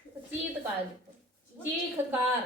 तो चीतकार लिखो, चीखकार।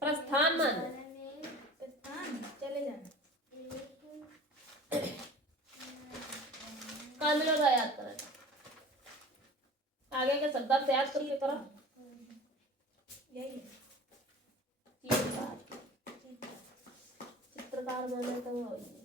प्रस्थान माने, प्रस्थान चले जाना। कान में लगा याद करें, आगे के शब्द याद करके करो। यही चीतकार, चित्रकार माने तो वो ही है।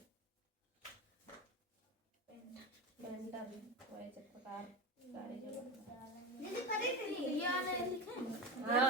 पेंटर वही चित्रकार ये आने लिखा है। हाँ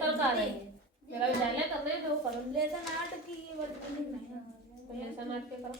कल का रही है मेरा विद्यालय करने दो करो। लेसन आर्ट की ये वर्ड लिखना है। तो लेसन आर्ट के करो,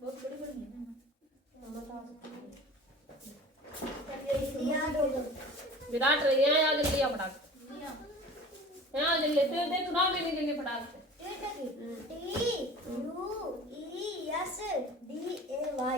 बहुत बड़ी बड़ी है ना। हम बता सकते याद होगा। विराट रही है या जल्दी आ फटाक यहाँ जल्दी तेरे चुनाव लेने के लिए फटाक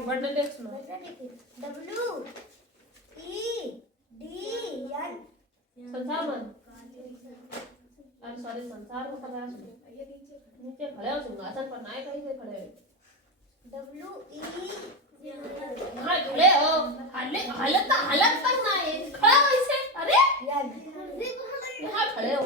वर्णन देख सुनो। संसार मान, अरे सॉरी संसार को पकड़ा सुनो। नीचे खड़े हो सिंहासन पर, नाय कहीं से खड़े हो, हाँ खड़े हो, हालत तक ना है, खड़ा हो इसे। अरे यहाँ खड़े हो,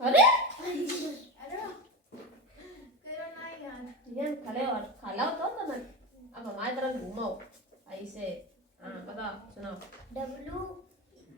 अरे ये खड़े हो, खाला हो तो ना। अब हमारी तरफ घूमो ऐसे। हाँ बताओ सुनाओ।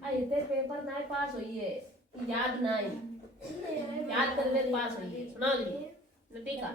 ऐसे पेपर ना पास हुई है, याद नहीं, याद करने पास हुई है। सुनाओ जी नतीका।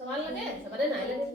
सवाल लगे सबरे नहीं लगे।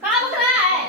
कहाँ बक रहा है?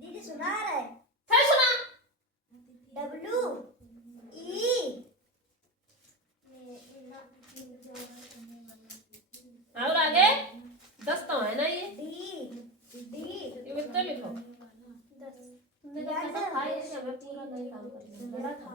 दीदी सुना रहा है। फिर सुना। और आगे 10 तो है ना ये मित्र लिखो। तुमने तो कैसा खाई है कि हमें पूरा नहीं काम करना बड़ा था।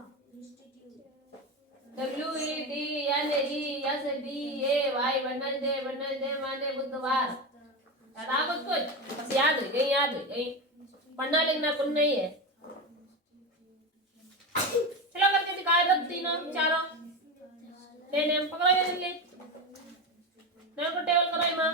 WEDNESBAY बनल दे माने बुधवार। बता कुछ बस याद हो गई पढ़ना लिखना कुछ नहीं है। चलो करके दिखाए दो तीनों चारों। नेम पकड़ो ये जल्दी। नाम को टेबल करो मां।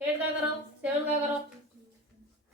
8 का करो, 7 का करो।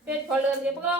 पेज फोल्ड करके पकड़ो।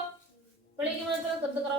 बड़ी की मात्रा शब्द करो।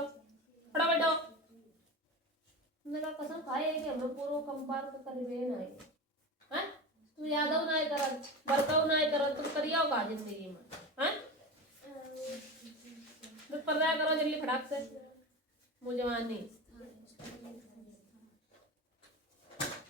खड़ा बैठो। तुमने कहा कसम खाई है कि हम पूरा कंपार कर करीबे ना है। हैं? तू यादव ना करत, बरकाव ना करत, तुम करियाओ का जिंदगी में। हैं? तो पर्दा करो जल्दी फटाक से। मुजवानी।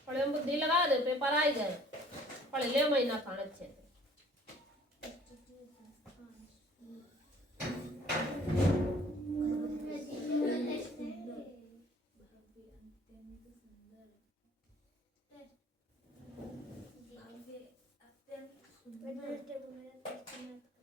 पढ़े में बुद्धि लगा दे पेपर आ ही जाए। पढ़ ले महीना खान अच्छे से।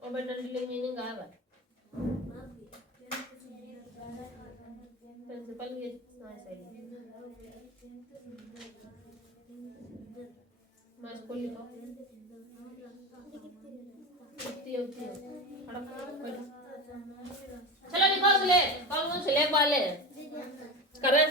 ओबेडनली मीनिंग गायब है। प्रिंसिपल ये सही मैं स्कूल लिखो कितनी होती है चलो लिखो सिले कौन सिले वाले हैं करें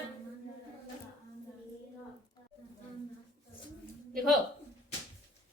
लिखो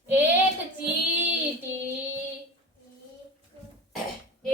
एक चीटी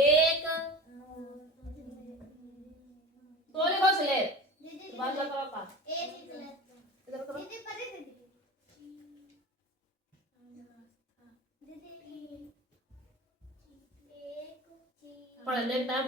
एक तो लिखो सिले बात करो का इधर करो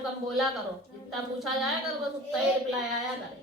कम बोला करो, जितना पूछा जाए करो बस उतना ही रिप्लाई आया करे।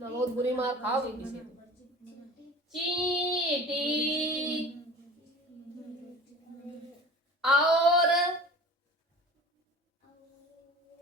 ना बहुत बुरी मार खाओगी किसी को। चींटी और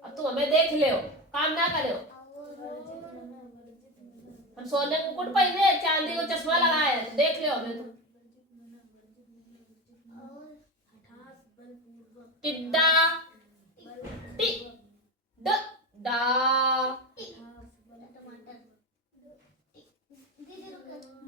अब तुम हमें देख ले हो, काम ना करे हो। हम सोने का मुकुट पहने, चांदी को चश्मा लगाए, देख ले हमें तो। टिड्डा टी ड डा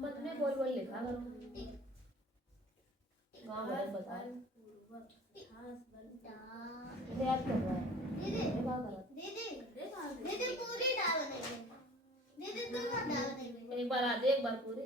मत में बोल बोल लिखा करो। गाँव में बता याद कर रहा है। एक बार आधी एक बार पूरी।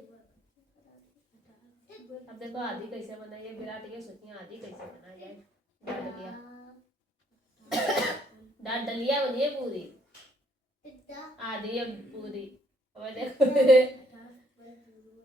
अब देखो आधी कैसे बनाई है, विराट ये सोचिए आधी कैसे बनाई जाए। डाल डलिया बनिए पूरी, आधी है पूरी। और देखो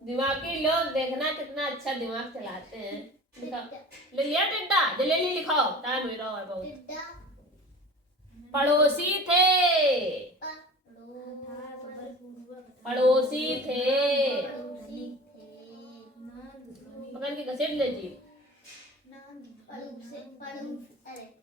दिमागी लोग देखना कितना अच्छा दिमाग चलाते हैं। ले लिया टिड्डा, जल्दी लिखो, टाइम हो रहा है बहुत। पड़ोसी थे, पड़ोसी थे, पकड़ के घसीट ले जी।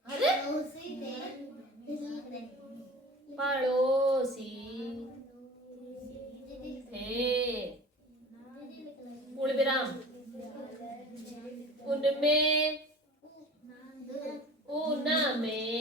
अरे पड़ोसी थे, पूर्ण विराम, उनमें उनमें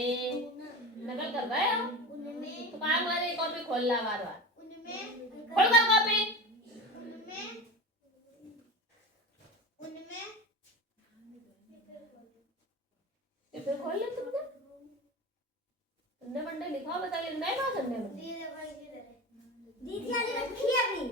नकल कर रहे हो तो काम करे। कॉपी खोल ला बार बार, खोल कर कॉपी। फिर खोल ले तुमने, बंडे लिखा बता लिखना है ना संडे में। दीदी वाली रखी है अभी।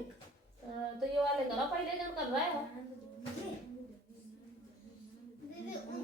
तो ये वाले करो पहले जन कर रहे हो।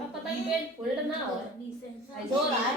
अब पता ही पेट फुल्ड ना हो ऐसा हो रहा है।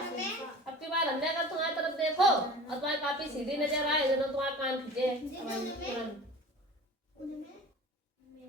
अब की बार अंदर कर तुम्हारी तरफ देखो और तुम्हारी काफी सीधी नजर आए, दोनों तुम्हारे कान खींचे।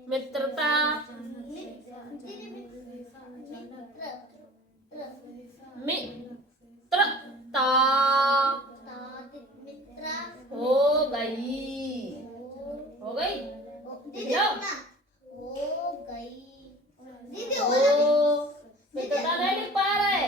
मित्रता मित्रता हो गई, हो गई मित्रता नहीं लिख पा रहे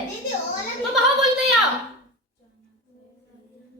तो कहाँ बोलते आओ।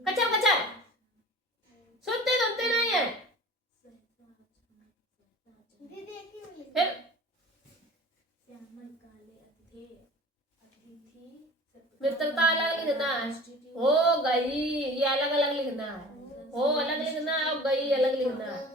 कचर कचर सुनते सुनते नहीं है। फिर मित्रता अलग लिखना है, हो गई ये अलग अलग लिखना है, हो अलग लिखना है और गई अलग लिखना है।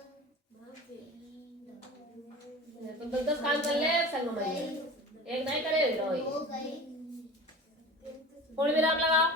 तो 10 काम कर ले संग में, एक नहीं करे रोई। पूर्ण विराम लगाओ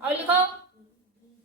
और लिखो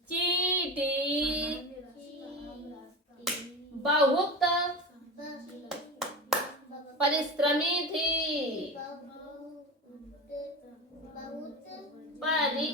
चींटी बहुत परिश्रमी थी, परि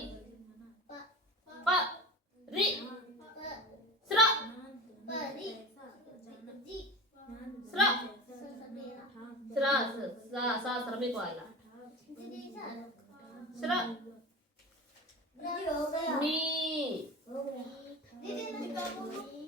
परि श्र श्र सा श्रमिक वाला श्र मी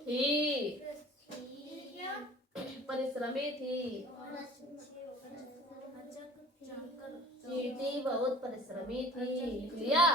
थी, परिश्रमी थी। चींटी बहुत परिश्रमी थी, लिख लिया।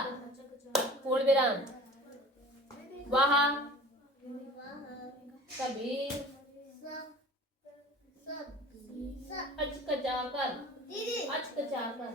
पूर्ण विराम वह कभी अचकचाकर अचकचाकर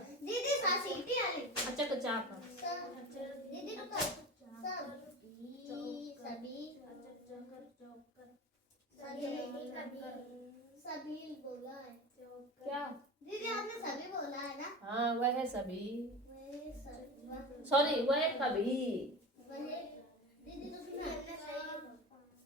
अचकचाकर सभी बोला है क्या दीदी, आपने सभी बोला है ना। हाँ वह सभी, सॉरी वह कभी, दीदी तो सुना हमने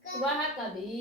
सही। वह कभी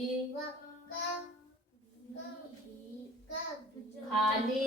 खाली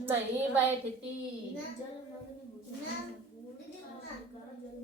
नहीं बैठती।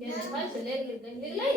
लिख ली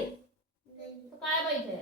तो काय बैठे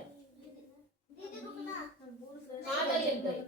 कहाँ लिख गई।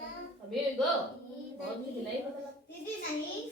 अभी गो बहुत की दिलाई मतलब दीदी नहीं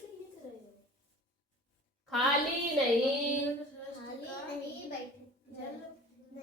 खाली नहीं खाली नहीं बैठे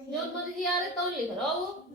जो मर्जी आ रहे तो लिख रहा हूँ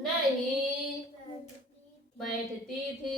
नहीं बैठती थी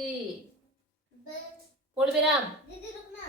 पूर्ण विराम दीदी रुकना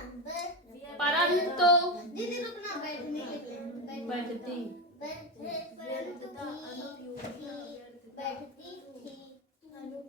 परंतु दीदी रुकना बैठने के लिए बैठती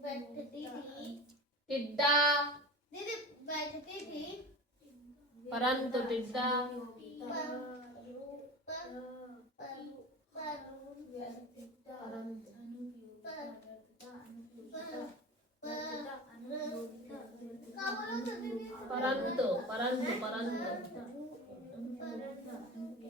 बैठती थी टिड्डा दीदी बैठती थी परंतु टिड्डा परंतु परंतु परंतु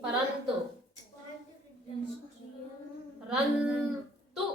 परंतु रंतु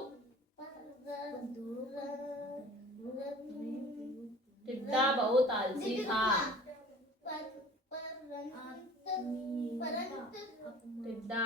टिड्डा बहुत आलसी था टिड्डा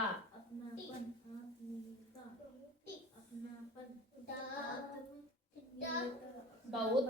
बहुत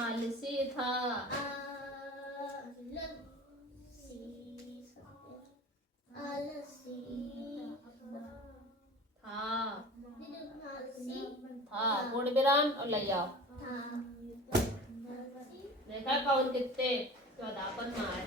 आलसी था था पूर्ण विराम और ले जाओ देखा कौन कितने चौदापन में आए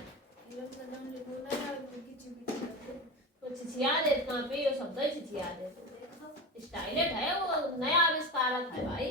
तो छिछिया देते हैं फिर शब्द ही छिछिया देते स्टाइलेट है वो नया आविष्कारक है भाई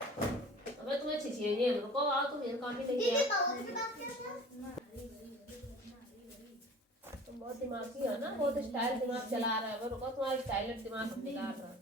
अबे तुम्हें छिछिया नहीं है रुको आओ तुम इनका भी लेके आओ तुम बहुत दिमागी हो ना बहुत स्टाइल दिमाग चला रहा है रुको तुम्हारा स्टाइलेट दिमाग हम निकाल रहा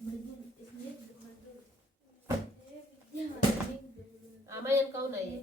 आमयन कौन है ये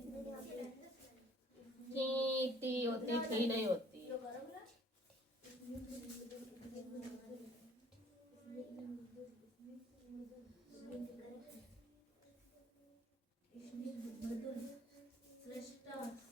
टी होती थी नहीं होती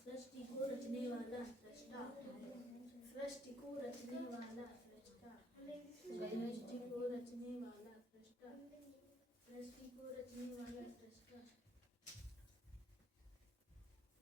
सृष्टि को रचने वाला सृष्टा सृष्टि को रचने वाला सृष्टा सृष्टि को रचने वाला सृष्टा सृष्टि को रचने वाला सृष्टा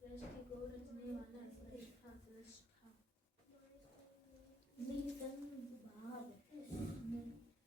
सृष्टि को रचने वाला सृष्टा सृष्टा निसंग भाव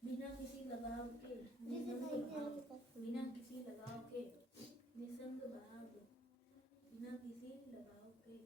बिना किसी लगाव के बिना किसी लगाव के निसंग भाव बिना किसी लगाव के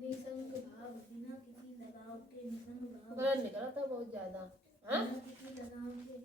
निसंग भाव बिना किसी लगाव के निसंग भाव गलत निकला था बहुत ज्यादा हाँ बिना किसी लगाव के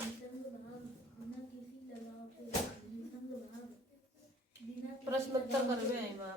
निसंग भाव बिना किसी लगाव के निसंग भाव बिना प्रश्नोत्तर करवे हैं मां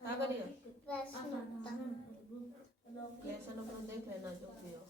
क्या करियो प्रश्नोत्तर लेसन अपना देख लेना जो भी हो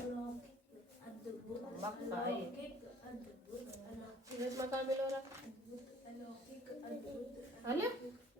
अलौकिक अद्भुत बक्का है अलौकिक अद्भुत अलौकिक सीरज में कहाँ मिलो रहा अलौकिक अद्भुत हेलो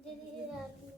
दीदी रात में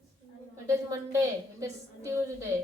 it is Monday it is Tuesday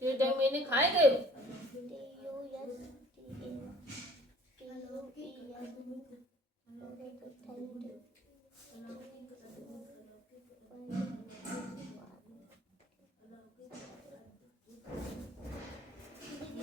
Tuesday मैंने खाए गए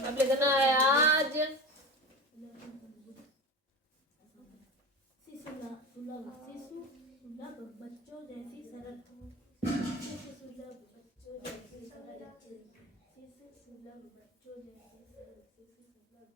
अब लिखना है आज शिशु सुलभ बच्चों जैसी सरल शिशु सुलभ बच्चों जैसी सरल शिशु सुलभ बच्चों जैसी सरल शिशु सुलभ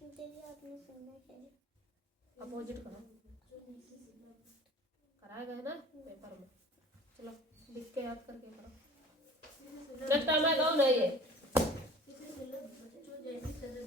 दीदी आपने सुनना चाहिए अपोजिट करो कराया गया ना पेपर में चलो लिख के याद करके करो नेक्स्ट टाइम मैं कौन है ये शिशु सुलभ बच्चों जैसी सरल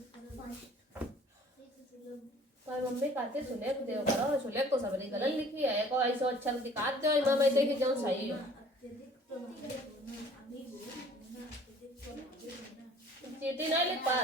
शिशु सुलभ पर मम्मी कहते सुलेख देव करो सुलेख तो सबरी गलत लिखी है को ऐसा अच्छा दिखा दो इमाम मैं देखी जो सही हो अत्यधिक प्रभावित होना अमीर होना अत्यधिक प्रभावित होना चीटी नहीं लिख पा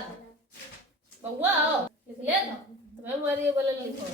बउआ आओ लिख ले तो मैं मारी ये गलत लिखो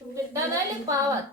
तुम टिड्डा नहीं लिख पावत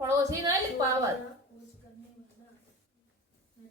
पड़ोसी नहीं लिख पावत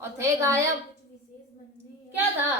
और थे गायब क्या था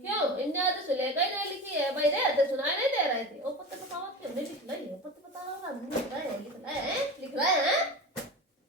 क्यों इन्हें तो सुलेखा ही नहीं लिखी है भाई रे तो सुनाई नहीं दे रहे थे ओ पत्ते बताओ क्यों नहीं लिख ली है पत्ते बता लिख रहे हैं लिख रहे हैं।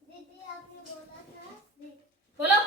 दीदी आपने बोला था बोलो।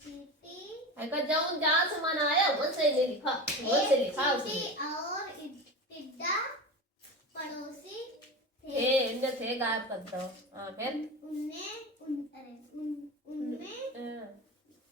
चींटी ऐका जाऊं जहाँ से मन आया मन से नहीं लिखा, मन से लिखा उसने। चींटी और टिड्डा पड़ोसी थे इनमें थे गायब कर दो। हाँ फिर उनमें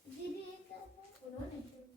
दीदी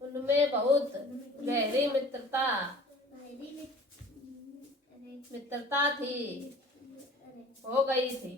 उनमें बहुत गहरी मित्रता मित्रता थी, हो गई थी।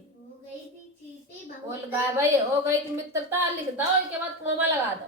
चींटी बोल गाय भाई हो गई थी मित्रता, लिख दो इसके बाद कोमा लगा दो।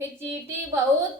फिर चींटी बहुत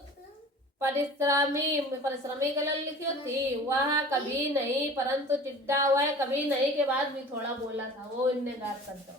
परिश्रमी गलत लिखी थी, वह कभी नहीं परंतु टिड्डा वह कभी नहीं के बाद भी थोड़ा बोला था, वो इनने गायब कर दो।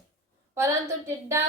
परंतु टिड्डा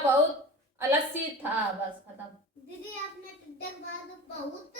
बहुत आलसी था। बस खत्म। दीदी आपने टिड्डा के बाद बहुत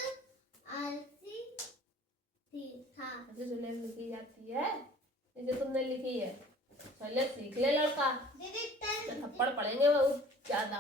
आलसी था। ऐसे सुलेख लिखी जाती है जैसे तुमने लिखी है। चले सीख ले लड़का, दीदी थप्पड़ पड़ेंगे बहुत ज्यादा।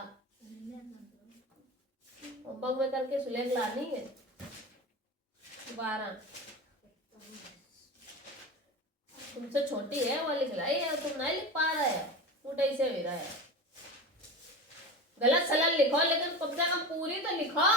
होमवर्क में करके सुलेख लानी है दोबारा। तुमसे छोटी है वो लिख लाई है, तुम नहीं लिख पा रहे हो, टूटे से भी रहे। गलत सलत लिखो लेकिन कम से कम पूरी तो लिखो।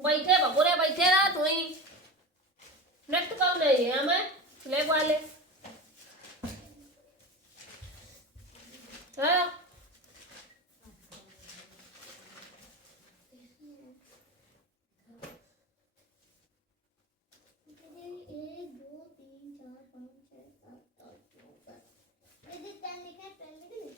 बैठे बबूरे बैठे रहा तू ही। नेक्स्ट कौन नहीं है हमें सुलेख वाले है?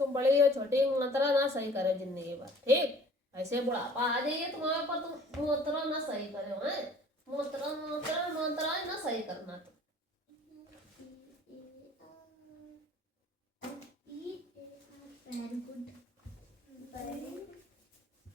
तुम बड़ी हो छोटी मतरा ना सही करे जिंदगी भर, ठीक? ऐसे बुढ़ापा आ जाइए तुम्हारे ऊपर, तुम मोतरा ना सही करे हो, हैं? मोतरा मोतरा मोतरा ना सही करना तुम।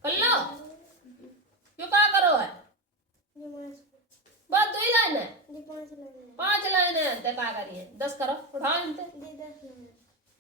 कर लो, क्यों क्या करो है? बस 2 ही लाइन है, 5 लाइन है, तो क्या करिए 10 करो, उठाओ इनसे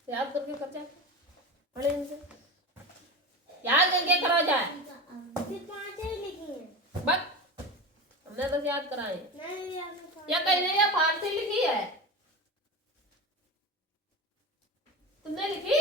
याद करके कर जाए, पढ़े इनसे याद करके करो जाए। बस हमने तो याद कराए या कहीं नहीं, या फारसी लिखी है तुमने लिखी?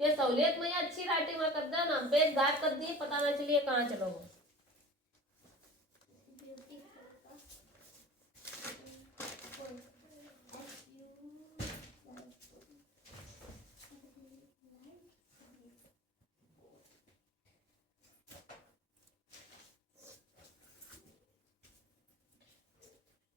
ये सहूलियत में अच्छी राइटिंग में कर दे ना, पेज गायब कर दिए, पता ना चलिए कहाँ चलोगे।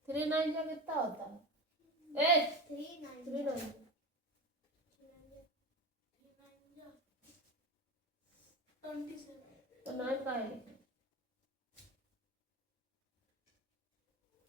थ्री 9 का कितना होता है? 3 9 तो 9 का है।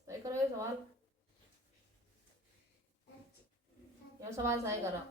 सही करो ये सवाल, ये सवाल सही करो।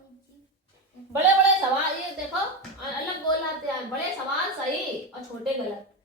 बड़े बड़े सवाल ये देखो अलग बोल आते हैं, बड़े सवाल सही और छोटे गलत।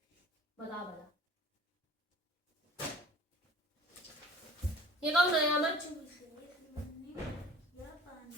बता बता ये कौन है हमें?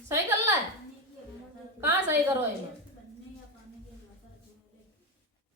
सही कर ला है, कहाँ सही करो इन्हें,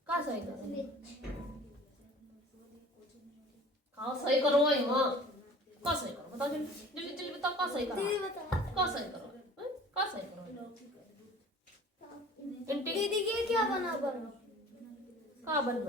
कहाँ सही करो, कहाँ सही करो माँ, कहाँ सही करो बताओ जल्दी जल्दी जल्दी बताओ, कहाँ सही करो, कहाँ सही करो, कहाँ सही करो। दीदी ये क्या बना बना? कहाँ बना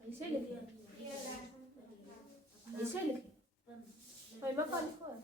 ऐसे लिखी, ऐसे लिखी भाई मैं कहाँ लिखो है?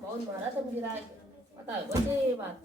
बहुत मारा तुम गिराए, पता है बच्चे ये बात।